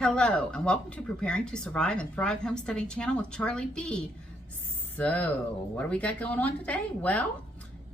Hello, and welcome to Preparing to Survive and Thrive Homesteading channel with Charlie B. So, what do we got going on today? Well,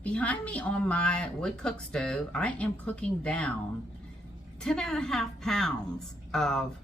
behind me on my wood cook stove, I am cooking down 10.5 pounds of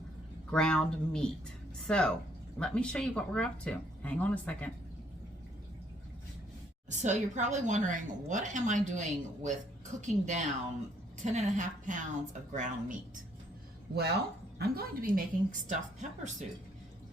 ground meat. So, let me show you what we're up to. Hang on a second. So, you're probably wondering, what am I doing with cooking down 10.5 pounds of ground meat? Well, I'm going to be making stuffed pepper soup,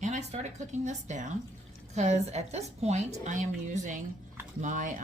and I started cooking this down because at this point I am using my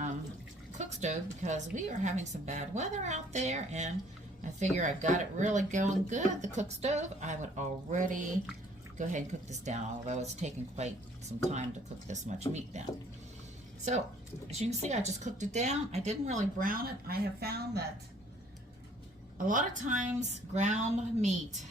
cook stove because we are having some bad weather out there, and I figure I've got it really going good. The cook stove, I would already go ahead and cook this down, although it's taken quite some time to cook this much meat down. So as you can see, I just cooked it down. I didn't really brown it. I have found that a lot of times ground meat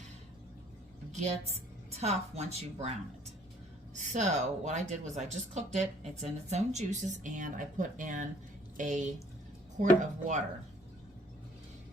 gets tough once you brown it. So what I did was I just cooked it. It's in its own juices, and I put in a quart of water.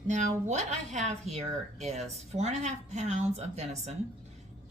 Now what I have here is 4.5 pounds of venison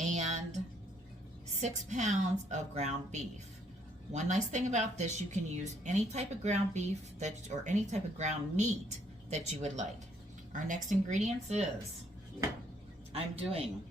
and 6 pounds of ground beef. One nice thing about this, you can use any type of ground beef or any type of ground meat that you would like. Our next ingredients is, I'm doing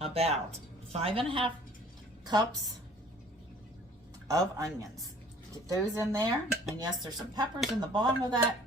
about 5.5 cups of onions. Get those in there, and yes, there's some peppers in the bottom of that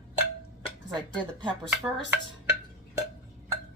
because I did the peppers first.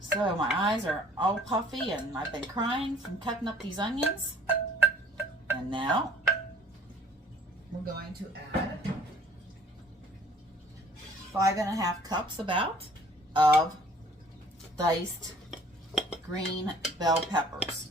So my eyes are all puffy and I've been crying from cutting up these onions. And now we're going to add 5.5 cups about of diced green bell peppers.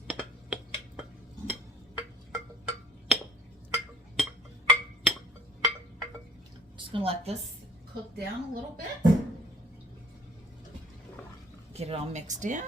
Just gonna let this cook down a little bit. Get it all mixed in.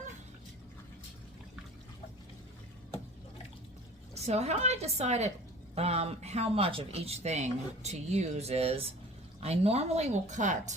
So how I decided how much of each thing to use is, I normally will cut,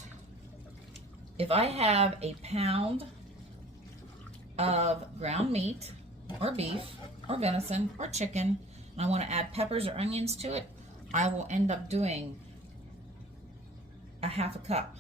if I have a pound of ground meat or beef or venison or chicken, and I want to add peppers or onions to it, I will end up doing a 1/2 cup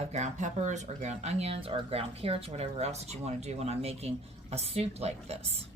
of ground peppers or ground onions or ground carrots or whatever else that you want to do when I'm making a soup like this.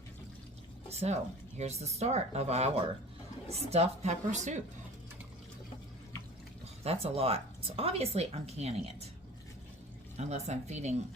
So here's the start of our stuffed pepper soup. That's a lot. So obviously I'm canning it, unless I'm feeding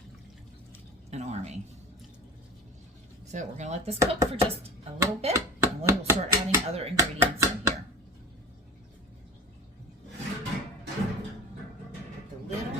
an army. So we're going to let this cook for just a little bit, and then we'll start adding other ingredients in here. Put the lid on.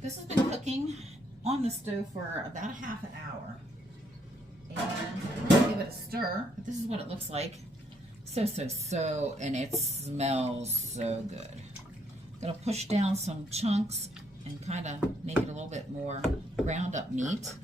This has been cooking on the stove for about a 1/2 hour. And I'm going to give it a stir, but this is what it looks like. And it smells so good. I'm going to push down some chunks and kind of make it a little bit more ground up meat.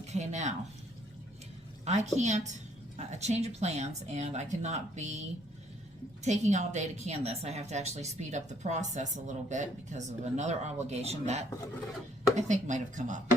Okay, now I can't, a change of plans, and I cannot be taking all day to can this. I have to actually speed up the process a little bit because of another obligation that I think might have come up.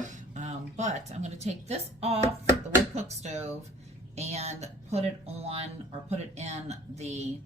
But I'm going to take this off the wood cook stove and put it on, or put it in the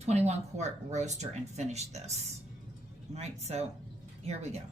21 quart roaster and finish this. All right, so here we go.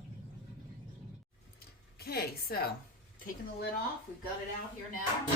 Okay, so taking the lid off, we've got it out here now.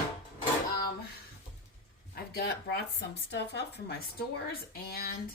I've brought some stuff up from my stores, and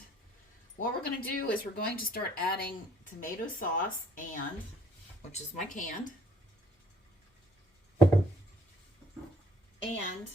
what we're going to do is we're going to start adding tomato sauce, and which is my canned, and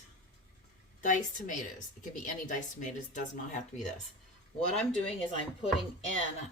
diced tomatoes. It could be any diced tomatoes, it does not have to be this. What I'm doing is I'm putting in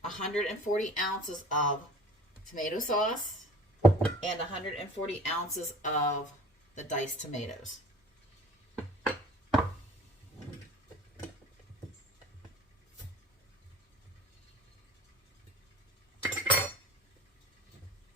140 ounces of tomato sauce and 140 ounces of the diced tomatoes.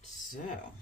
So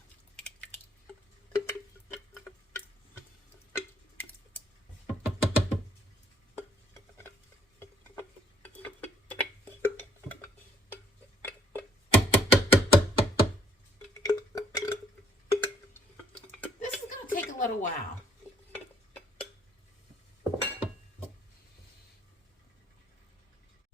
it a wow.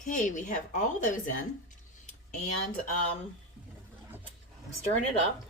Okay, we have all those in, and I'm stirring it up,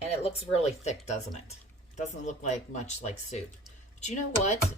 and it looks really thick, doesn't it? Doesn't look like much like soup. But you know what?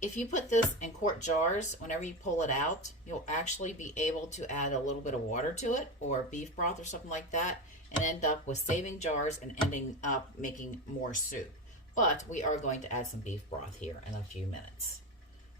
If you put this in quart jars, whenever you pull it out, you'll actually be able to add a little bit of water to it, or beef broth or something like that, and end up with saving jars and ending up making more soup. But we are going to add some beef broth here in a few minutes.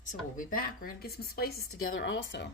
So we'll be back. We're going to get some spices together also.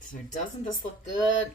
So doesn't this look good?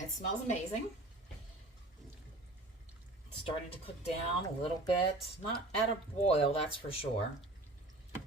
It smells amazing. It's starting to cook down a little bit. Not at a boil, that's for sure.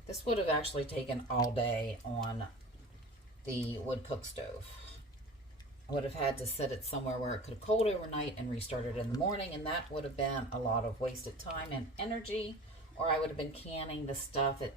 This would have actually taken all day on the wood cook stove. I would have had to set it somewhere where it could have cooled overnight and restart it in the morning, and that would have been a lot of wasted time and energy, or I would have been canning the stuff at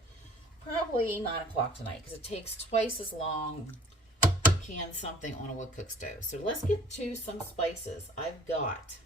probably 9 o'clock tonight, because it takes twice as long to can something on a wood cook stove. So let's get to some spices. I've got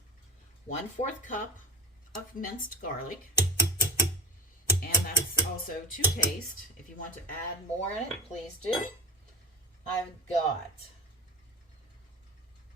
1/4 cup of minced garlic, and that's also to taste. If you want to add more in it, please do. I've got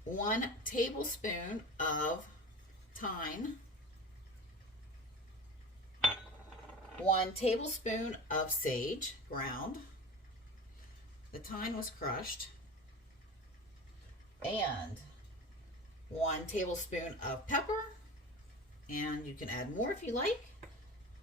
1 tablespoon of thyme, 1 tablespoon of sage ground. The thyme was crushed. And 1 tablespoon of pepper, and you can add more if you like,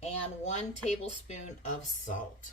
and 1 tablespoon of salt.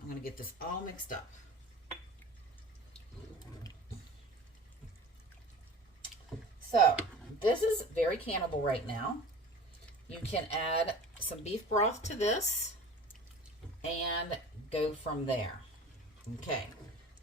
I'm going to get this all mixed up. So this is very cannibal right now. You can add some beef broth to this and go from there. Okay,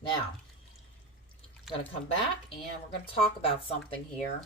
now I'm going to come back and we're going to talk about something here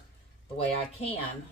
the way I can.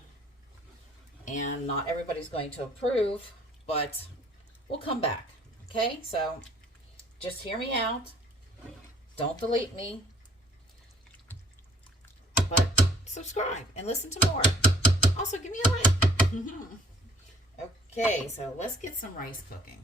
And not everybody's going to approve, but we'll come back. Okay, so just hear me out. Don't delete me. But subscribe and listen to more. Also, give me a like. Okay, so let's get some rice cooking.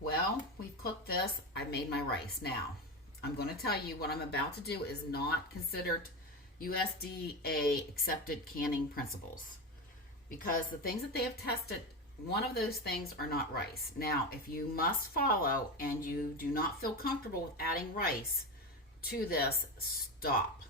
Well, we've cooked this. I made my rice. Now, I'm going to tell you what I'm about to do is not considered USDA accepted canning principles, because the things that they have tested, one of those things are not rice. Now, if you must follow and you do not feel comfortable with adding rice to this, stop.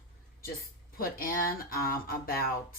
Just put in about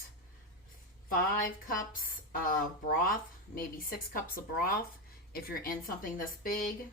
5 cups of broth, maybe 6 cups of broth if you're in something this big,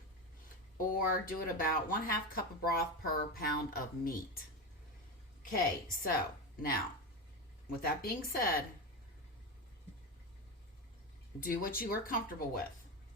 or do it about 1/2 cup of broth per pound of meat. Okay, so now, with that being said, do what you are comfortable with.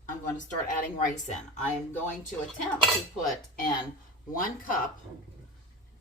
I'm going to start adding rice in. I am going to attempt to put in 1 cup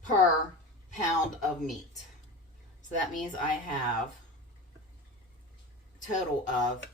per pound of meat. So that means I have a total of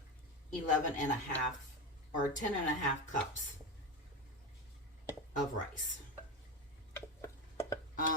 11.5 or 10.5 cups of rice.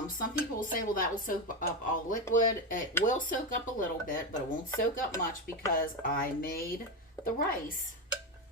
Some people will say, well, that will soak up all liquid. It will soak up a little bit, but it won't soak up much because I made the rice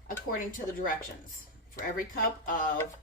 according to the directions. For every cup of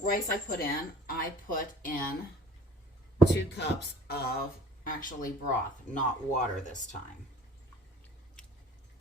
rice I put in 2 cups of actually broth, not water this time.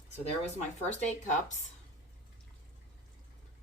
So there was my first 8 cups.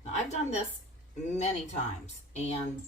Now, I've done this many times, and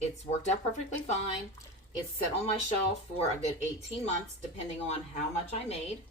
it's worked out perfectly fine. It's set on my shelf for a good 18 months, depending on how much I made.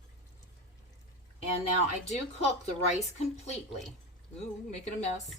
And now I do cook the rice completely. Ooh, making a mess.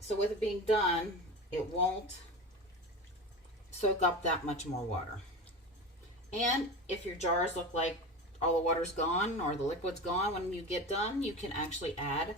So with it being done, it won't soak up that much more water. And if your jars look like all the water's gone or the liquid's gone when you get done, you can actually add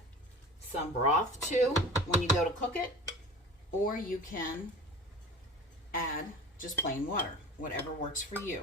some broth too when you go to cook it, or you can add just plain water, whatever works for you.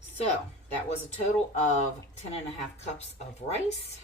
So that was a total of 10.5 cups of rice.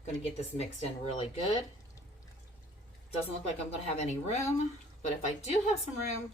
I'm going to get this mixed in really good. Doesn't look like I'm going to have any room, but if I do have some room,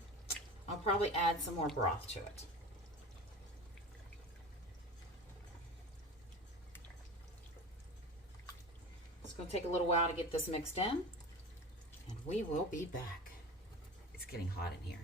I'll probably add some more broth to it. It's going to take a little while to get this mixed in, and we will be back. It's getting hot in here.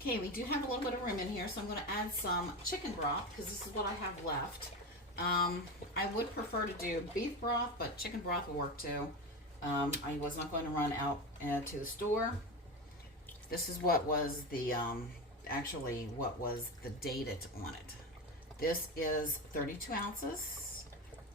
Okay, we do have a little bit of room in here, so I'm going to add some chicken broth because this is what I have left. I would prefer to do beef broth, but chicken broth will work too. I was not going to run out to the store. This is what was the, actually what was the dated on it. This is 32 ounces.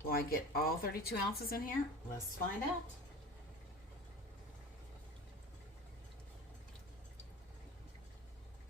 Will I get all 32 ounces in here? Let's find out.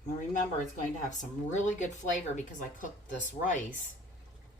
Now remember, it's going to have some really good flavor because I cooked this rice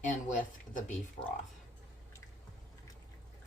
in with the beef broth.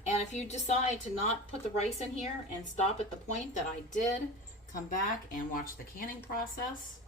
And if you decide to not put the rice in here and stop at the point that I did, come back and watch the canning process.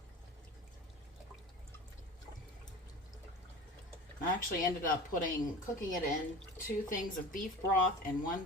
I actually ended up cooking it in 2 things of beef broth and 1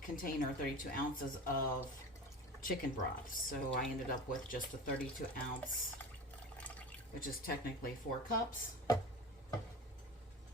container, 32 ounces of chicken broth. So I ended up with just a 32 ounce, which is technically 4 cups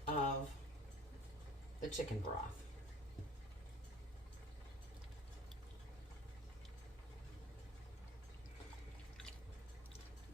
of the chicken broth.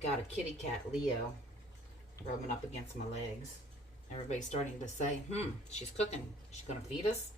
Got a kitty cat, Leo, rubbing up against my legs. Everybody's starting to say, she's cooking. She's gonna feed us?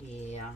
Yeah.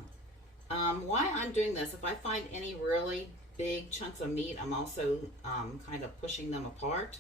Why I'm doing this, if I find any really big chunks of meat, I'm also kind of pushing them apart.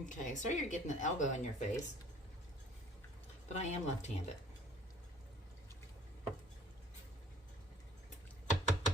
Okay, so you're getting an elbow in your face, but I am left-handed.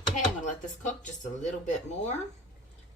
Okay, I'm going to let this cook just a little bit more.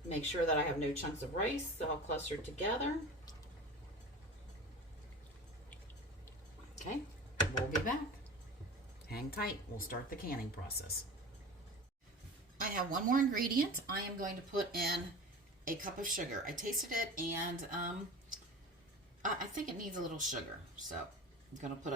Make sure that I have no chunks of rice all clustered together. Okay, we'll be back. Hang tight. We'll start the canning process. I have one more ingredient. I am going to put in a cup of sugar. I tasted it, and I think it needs a little sugar. So I'm going to put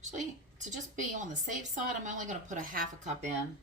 actually, to just be on the safe side, I'm only going to put a half a cup in.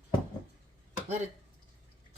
Let it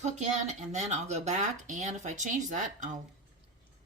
cook in, and then I'll go back, and if I change that, I'll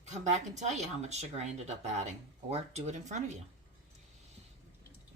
come back and tell you how much sugar I ended up adding, or do it in front of you.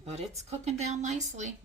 But it's cooking down nicely.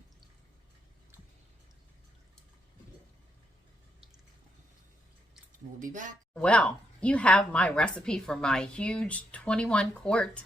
We'll be back. Well, you have my recipe for my huge 21 quart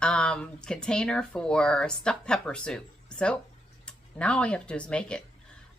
container for stuffed pepper soup. So now all you have to do is make it.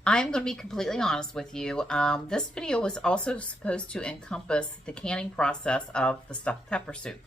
I'm going to be completely honest with you. This video was also supposed to encompass the canning process of the stuffed pepper soup.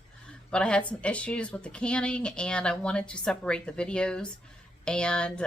But I had some issues with the canning, and I wanted to separate the videos and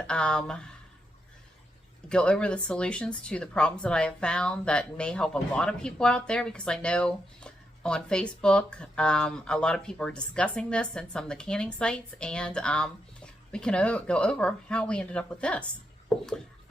go over the solutions to the problems that I have found that may help a lot of people out there, because I know on Facebook a lot of people are discussing this in some of the canning sites, and we can go over how we ended up with this.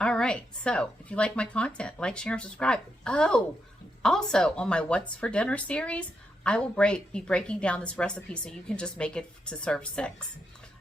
All right, so if you like my content, like, share, and subscribe. Oh, also on my What's for Dinner series, I will be breaking down this recipe so you can just make it to serve 6.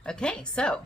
Okay, so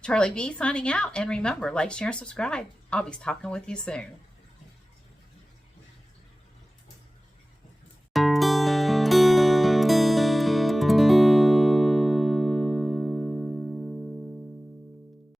Charlie B signing out, and remember, like, share, and subscribe. I'll be talking with you soon.